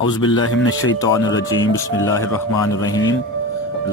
اعوذ باللہ من الشیطان الرجیم بسم اللہ الرحمن الرحیم۔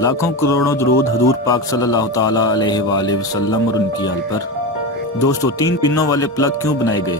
لاکھوں کروڑوں درود حضور پاک صلی اللہ تعالیٰ علیہ وآلہ وسلم اور ان کی آل پر۔ دوستو، 3 پنوں والے پلگ کیوں بنائے گئے؟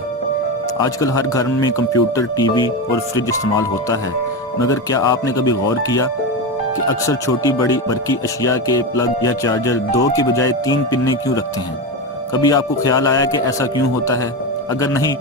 آج کل ہر گھر میں کمپیوٹر، ٹی وی اور فریج استعمال ہوتا ہے، مگر کیا آپ نے کبھی غور کیا کہ اکثر چھوٹی بڑی برقی اشیاء کے پلگ یا چارجر 2 کے بجائے 3 پنیں کیوں رکھتے ہیں؟ کبھی آپ کو خیال آیا کہ ایسا کیوں ہوتا ہے؟ اگر نہیں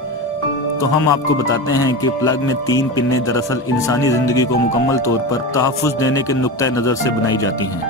تو ہم آپ کو بتاتے ہیں کہ پلگ میں 3 پنیں دراصل انسانی زندگی کو مکمل طور پر تحفظ دینے کے نقطہ نظر سے بنائی جاتی ہیں۔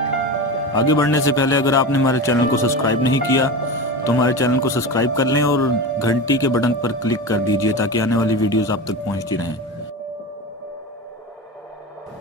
آگے بڑھنے سے پہلے اگر آپ نے ہمارے چینل کو سبسکرائب نہیں کیا تو ہمارے چینل کو سبسکرائب کر لیں اور گھنٹی کے بٹن پر کلک کر دیجئے تاکہ آنے والی ویڈیوز آپ تک پہنچتی رہیں۔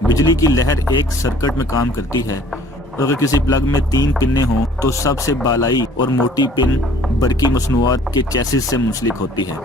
بجلی کی لہر ایک سرکٹ میں کام کرتی ہے، اور اگر کسی پلگ میں 3 پنیں ہوں تو سب سے بالائی اور موٹی پن برقی مصنوعات کے چیسس سے منسلک ہوتی ہے،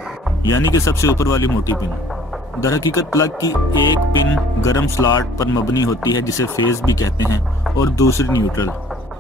یعنی کہ سب سے اوپر والی موٹی پن۔ در حقیقت پلگ کی ایک پن گرم سلاٹ پر مبنی ہوتی ہے جسے فیز بھی کہتے ہیں، اور دوسری نیوٹرل،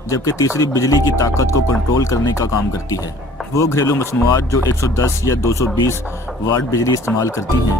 جبکہ تیسری بجلی کی طاقت کو کنٹرول کرنے کا کام کرتی ہے۔ وہ گھریلو مصنوعات جو 110 یا 220 واٹ بجلی استعمال کرتی ہیں،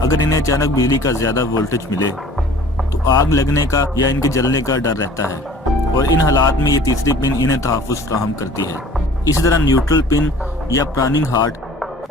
اگر انہیں اچانک بجلی کا زیادہ وولٹیج ملے تو آگ لگنے کا یا ان کے جلنے کا ڈر رہتا ہے، اور ان حالات میں یہ تیسری پن انہیں تحفظ فراہم کرتی ہے۔ اسی طرح نیوٹرل پن یا پراننگ ہارٹ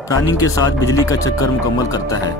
پراننگ کے ساتھ بجلی کا چکر مکمل کرتا ہے۔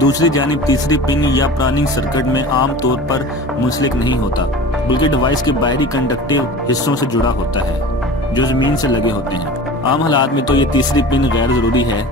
دوسری جانب تیسری پن یا پراننگ سرکٹ میں عام طور پر منسلک نہیں ہوتا، بلکہ ڈیوائس کے باہری کنڈکٹیو حصوں سے جڑا ہوتا ہے جو زمین سے لگے ہوتے ہیں۔ عام حالات میں تو یہ تیسری پن غیر ضروری ہے،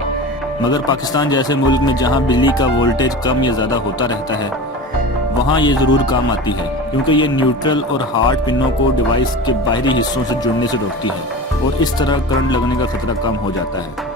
مگر پاکستان جیسے ملک میں جہاں بجلی کا وولٹیج کم یا زیادہ ہوتا رہتا ہے وہاں یہ ضرور کام آتی ہے، کیونکہ یہ نیوٹرل اور ہارڈ پنوں کو ڈیوائس کے باہری حصوں سے جڑنے سے روکتی ہے، اور اس طرح کرنٹ لگنے کا خطرہ کم ہو جاتا ہے۔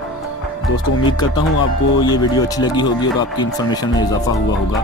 دوستو، امید کرتا ہوں آپ کو یہ ویڈیو اچھی لگی ہوگی اور آپ کی انفارمیشن میں اضافہ ہوا ہوگا۔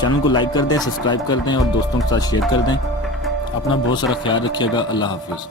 چینل کو لائک کر دیں، سبسکرائب کر دیں اور دوستوں کے ساتھ شیئر کر دیں۔ اپنا بہت سارا خیال رکھیے گا۔ اللہ حافظ۔